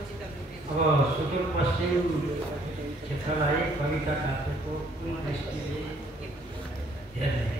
अब सुदूरपश्चिम क्षेत्रलाई कविता काव्यको कुन दृष्टिले हेर्ने?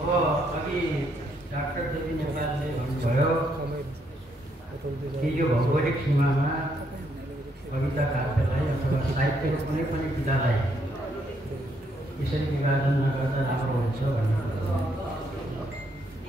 अब अघि डाक्टर देवी नेपालले भन्नुभयो कि यो भौगोलिक सीमामा कविता काव्यलाई अथवा साहित्यको कुनै पनि विधालाई यसरी विभाजन नगर्दा राम्रो हुन्छ भन्नु।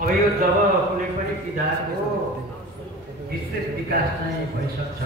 अब यो जब कुनै पनि विधाको विस्तृत विकास चाहिँ भइसक्छ,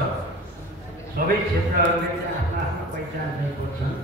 सबै क्षेत्रहरूले आफ्नो आफ्नो पहिचान चाहिँ गर्छन्,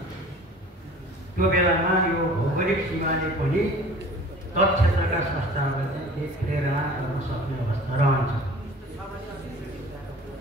त्यो बेलामा यो भौगोलिक सीमाले पनि तत्क्षेत्रका संस्थाहरूलाई चाहिँ केही प्रेरणा गर्न सक्ने अवस्था रहन्छ।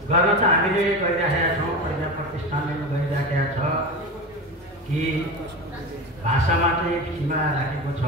गर्न त हामीले गरिराखेका छौँ, प्रज्ञा प्रतिष्ठानले पनि गरिराखेका छ कि भाषामा चाहिँ एक सीमा राखेको छ।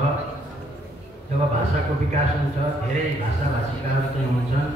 जब भाषाको विकास हुन्छ, धेरै भाषाभाषिकाहरू चाहिँ हुन्छन्,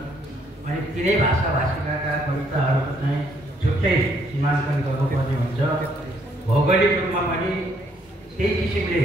अनि तिनै भाषाभाषिकाका कविताहरूको चाहिँ छुट्टै सीमाङ्कन गर्नुपर्ने हुन्छ। भौगोलिक रूपमा पनि त्यही किसिमले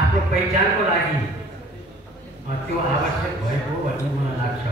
आफ्नो पहिचानको लागि त्यो आवश्यक भएको भन्ने मलाई लाग्छ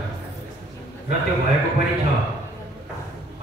र त्यो भएको पनि छ।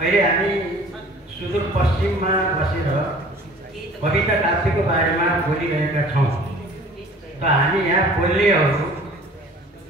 अहिले हामी सुदूरपश्चिममा बसेर कविता काव्यको बारेमा बोलिरहेका छौँ। त हामी यहाँ बोल्नेहरू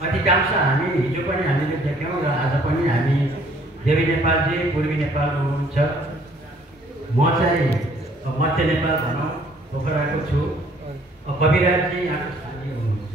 अधिकांश हामी हिजो पनि हामीले देख्यौँ र आज पनि हामी देवी नेपालजी पूर्वी नेपालमा हुनुहुन्छ, म चाहिँ मध्य नेपाल भनौँ पोखराको छु, कविराजजी यहाँको स्थानीय हुनुहुन्छ।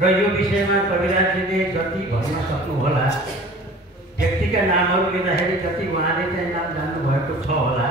र यो विषयमा कविराजजीले जति भन्न सक्नुहोला, व्यक्तिका नामहरू लिँदाखेरि जति उहाँले चाहिँ नाम जान्नुभएको छ होला,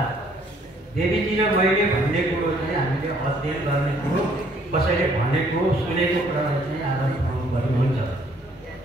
देवीजी र मैले भन्ने कुरो चाहिँ हामीले अध्ययन गर्ने कुरो, कसैले भनेको सुनेको कुरालाई चाहिँ आधार गर्नुहुन्छ।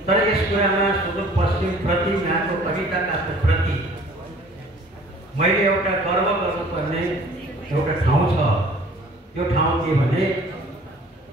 तर यस कुरामा सुदूरपश्चिमप्रति, यहाँको कविता काव्यप्रति मैले एउटा गर्व गर्नुपर्ने एउटा ठाउँ छ। त्यो ठाउँ के भने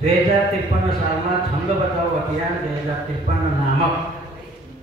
2053 सालमा छन्द बचाउ अभियान 2053 नामक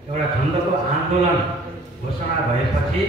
एउटा छन्दको आन्दोलन घोषणा भएपछि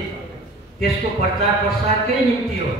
त्यसको प्रचार प्रसारकै निम्ति हो।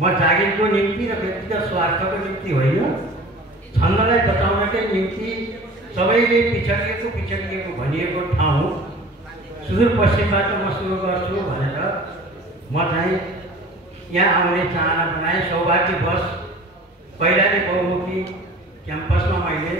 म जागिरको निम्ति र व्यक्तिगत स्वार्थको निम्ति होइन, छन्दलाई बचाउनकै निम्ति सबैले पिछडिएको भनिएको ठाउँ सुदूरपश्चिमबाट म सुरु गर्छु भनेर म चाहिँ यहाँ आउने चाहना बनाएँ। सौभाग्यवश पहिला नै बहुमुखी क्याम्पसमा मैले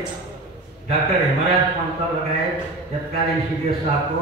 डाक्टर हेमराज पन्त लगायत तत्कालीन सिडिओ साहबको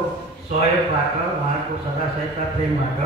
सहयोगबाट, उहाँको सदाशयता प्रेमबाट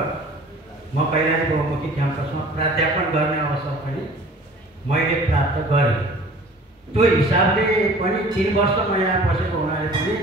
म पहिला नै बहुमुखी क्याम्पसमा प्राध्यापन गर्ने अवसर पनि मैले प्राप्त गरेँ। त्यो हिसाबले पनि 3 वर्ष म यहाँ बसेको हुनाले पनि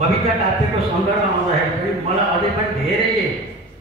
कविता काव्यको सन्दर्भ आउँदाखेरि पनि मलाई अझै पनि धेरैले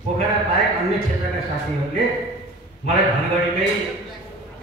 पोखरा बाहेक अन्य क्षेत्रका साथीहरूले मलाई धनगढीकै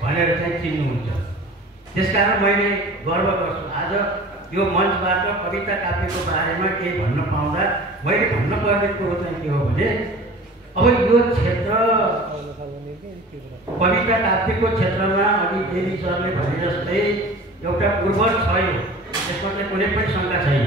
भनेर चाहिँ चिन्नुहुन्छ। त्यसकारण मैले गर्व गर्छु आज यो मञ्चबाट कविता काव्यको बारेमा केही भन्न पाउँदा मैले भन्नुपर्ने कुरो चाहिँ के हो भने अब यो क्षेत्र कविता काव्यको क्षेत्रमा अघि देवी सरले भने जस्तै एउटा उर्वर छ। यो यसमा चाहिँ कुनै पनि शङ्का छैन।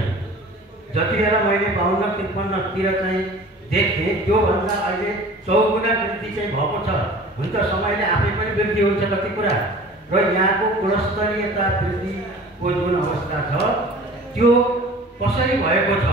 जति बेला मैले 52-53 चाहिँ देखेँ त्योभन्दा अहिले 4 गुणा वृद्धि चाहिँ भएको छ। हुन्छ, समयले आफै पनि वृद्धि हुन्छ कति कुरा, र यहाँको गुणस्तरीयता वृद्धिको जुन अवस्था छ त्यो कसरी भएको छ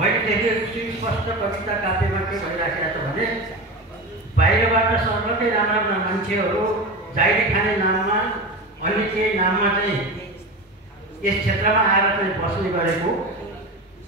मैले देखेको सुस्पष्ट कविता काव्यमा के भइराखेको छ भने बाहिरबाट सर्लकै राम्रा मान्छेहरू जाइले खाने नाममा, अन्य केही नाममा चाहिँ यस क्षेत्रमा आएर चाहिँ बस्ने गरेको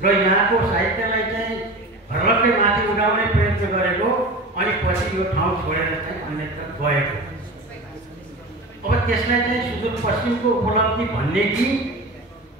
र यहाँको साहित्यलाई चाहिँ हर्लक्कै माथि उठाउने प्रयत्न गरेको, अनि पछि यो ठाउँ छोडेर चाहिँ अन्यत्र गएको। अब त्यसलाई चाहिँ सुदूरपश्चिमको उपलब्धि भन्ने कि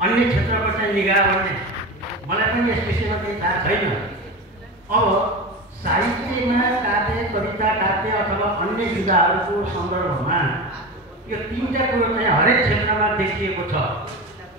अन्य क्षेत्रको चाहिँ निगाह गर्ने, मलाई पनि यस विषयमा केही थाहा छैन। अब साहित्यमा काव्य, कविता काव्य अथवा अन्य विधाहरूको सन्दर्भमा यो 3टा कुरो चाहिँ हरेक क्षेत्रमा देखिएको छ।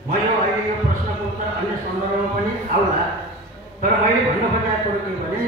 म यो अहिले यो प्रश्नको उत्तर अन्य सन्दर्भमा पनि आउला, तर मैले भन्न खोजेको कुरो के भने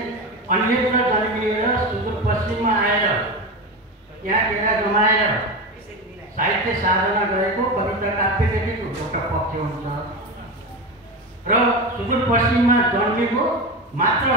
अन्यत्र जन्मिएर सुदूरपश्चिममा आएर यहाँ डेरा जमाएर साहित्य साधना गरेको कविता काव्य लेखेको एउटा पक्ष हुन्छ, र सुदूरपश्चिममा जन्मेको मात्र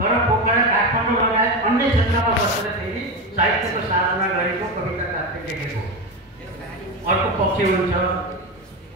तर पोखरा, काठमाडौँ लगायत अन्य क्षेत्रमा बसेर फेरि साहित्यको साधना गरेको कविता काव्य लेखेको अर्को पक्ष हुन्छ।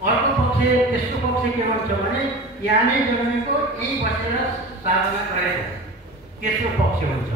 अर्को पक्ष तेस्रो पक्ष के भन्छ भने यहाँ नै जन्मेको यही बसेर साधना गरेको तेस्रो पक्ष हुन्छ।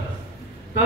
त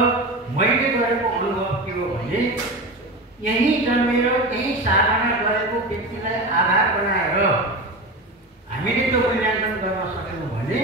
मैले गरेको अनुभव के हो भने यही जन्मेर यही साधना गरेको व्यक्तिलाई आधार बनाएर हामीले त्यो मूल्याङ्कन गर्न सक्यौँ भने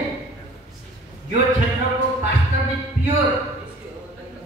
यो क्षेत्रको वास्तविक प्योर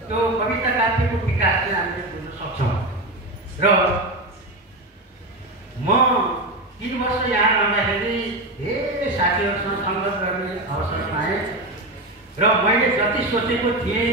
त्यो कविता काव्यको विकास चाहिँ हामीले बुझ्न सक्छौँ। र म 3 वर्ष यहाँ रहँदाखेरि धेरै साथीहरूसँग सङ्गत गर्ने अवसर पाएँ र मैले जति सोचेको थिएँ,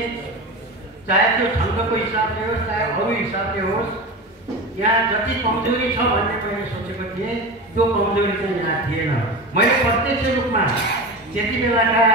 चाहे त्यो छन्दको हिसाबले होस् चाहे अरू हिसाबले होस्, यहाँ जति कमजोरी छ भन्ने मैले सोचेको थिएँ त्यो कमजोरी चाहिँ यहाँ थिएन। मैले प्रत्यक्ष रूपमा त्यति बेलाका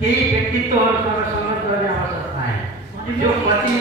केही व्यक्तित्वहरूसँग सङ्गत गर्ने अवसर पाएँ। जो कति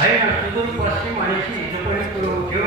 होइन, सुदूरपश्चिम भनेपछि हिजो पनि कुरो उठ्यो।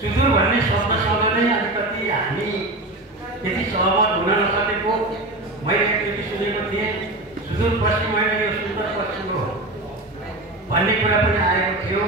सुदूर भन्ने शब्दसँग नै अलिकति हामी त्यति सहमत हुन नसकेको मैले एकचोटि सुनेको थिएँ। सुदूरपश्चिम होइन, यो सुन्दर पश्चिम हो भन्ने कुरा पनि आएको थियो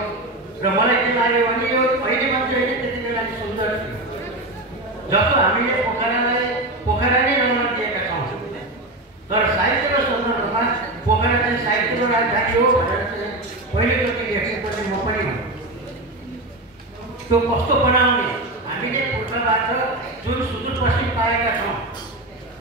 र मलाई के लाग्यो भने यो अहिले मात्रै होइन, त्यति बेला सुन्दर थियो। जस्तो हामीले पोखरा नै रहन दिएका छौँ, तर साहित्यको सन्दर्भमा पोखरा चाहिँ साहित्यको राजधानी हो भनेर चाहिँ पहिलोचोटि लेखेपछि म पनि त्यो कस्तो बनाउने हामीले पूर्वबाट जुन सुदूरपश्चिम पाएका छौँ,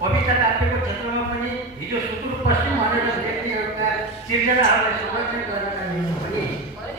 कविता काव्यको क्षेत्रमा पनि हिजो सुदूरपश्चिम भनेर व्यक्तिहरूका सिर्जनाहरूलाई संरक्षण गरेका छौँ भने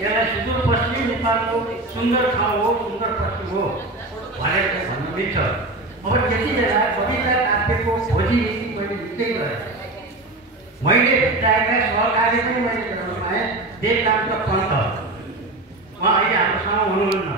यसलाई सुदूरपश्चिम नेपालको सुन्दर ठाउँ हो, सुन्दर पश्चिम हो भनेर चाहिँ भन्नु मिल्छ। अब त्यति बेला कविता काव्यको खोजी नीति मैले निकै गरेँ। मैले भेटाएका सहकारी पनि मैले गराउन पाएँ। देवकान्त पन्त उहाँ अहिले हाम्रोसँग हुनुहुन्न।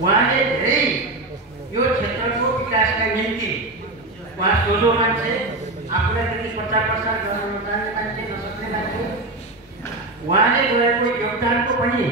उहाँले धेरै यो क्षेत्रको विकासका निम्ति उहाँ सोझो मान्छे, आफूलाई त्यति प्रचार प्रसार गर्न नजान्ने मान्छे, नसक्ने मान्छे, उहाँले गरेको योगदानको पनि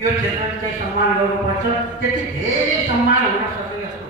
यो क्षेत्रले चाहिँ सम्मान गर्नुपर्छ। त्यति धेरै सम्मान हुन सक्यो जस्तो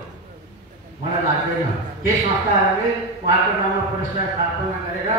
मलाई लाग्दैन। केही संस्थाहरूले उहाँको नाममा पुरस्कार स्थापना गरेर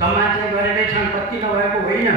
सम्मान चाहिँ गरेकै छन्, कति नभएको होइन।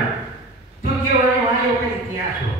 त्यो के हो भने उहाँ एउटा इतिहास हो।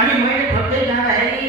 अनि मैले खोज्दै जाँदाखेरि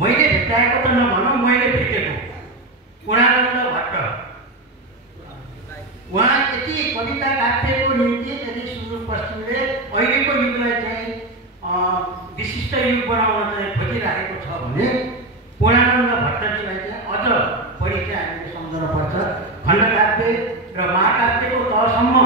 मैले भेटाएको त नभनौँ, मैले भेटेको पूर्णानन्द भट्ट, उहाँ यति कविता काव्यको निम्ति यदि सुदूरपश्चिमले अहिलेको युगलाई चाहिँ विशिष्ट युग बनाउन चाहिँ खोजिराखेको छ भने पूर्णानन्द भट्टजीलाई चाहिँ अझ बढी चाहिँ हामीले सम्झनुपर्छ। खण्डकाव्य र महाकाव्यको तहसम्म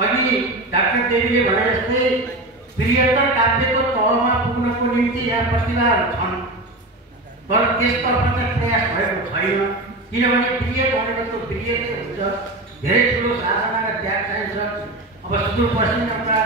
अघि डाक्टर देवीले भने जस्तै बृहत्तर काव्यको तहमा पुग्नको निम्ति यहाँ प्रतिभाहरू छन्, तर त्यसतर्फ चाहिँ प्रयास भएको छैन। किनभने बृहत भनेको त्यो बृहतै हुन्छ, धेरै ठुलो साधना र त्याग चाहिन्छ। अब सुदूरपश्चिम एउटा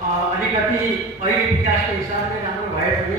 अलिकति अहिले विकासको हिसाबले राम्रो भए पनि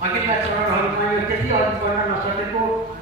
अघिल्ला चरणहरूमा यो त्यति अघि बढ्न नसकेको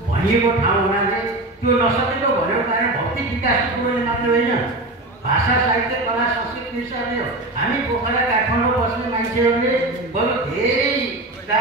भनिएको ठाउँ हुनाले त्यो नसकेको भनेको कारण भौतिक विकासको कुरोले मात्रै होइन, भाषा साहित्य कला संस्कृति विषयले हामी पोखरा काठमाडौँ बस्ने मान्छेहरूले बरु धेरैका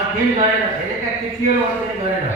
अध्ययन गरेर, धेरैका कृतिहरू अध्ययन गरेर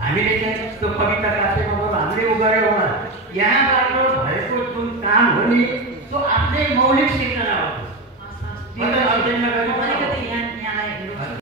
हामीले चाहिँ त्यो कविता काव्यमा बरु हामीले उ गऱ्यौँ होला। यहाँबाट भएको जुन काम हो नि त्यो आफ्नै मौलिक सिर्जना हो। अध्ययन गरेर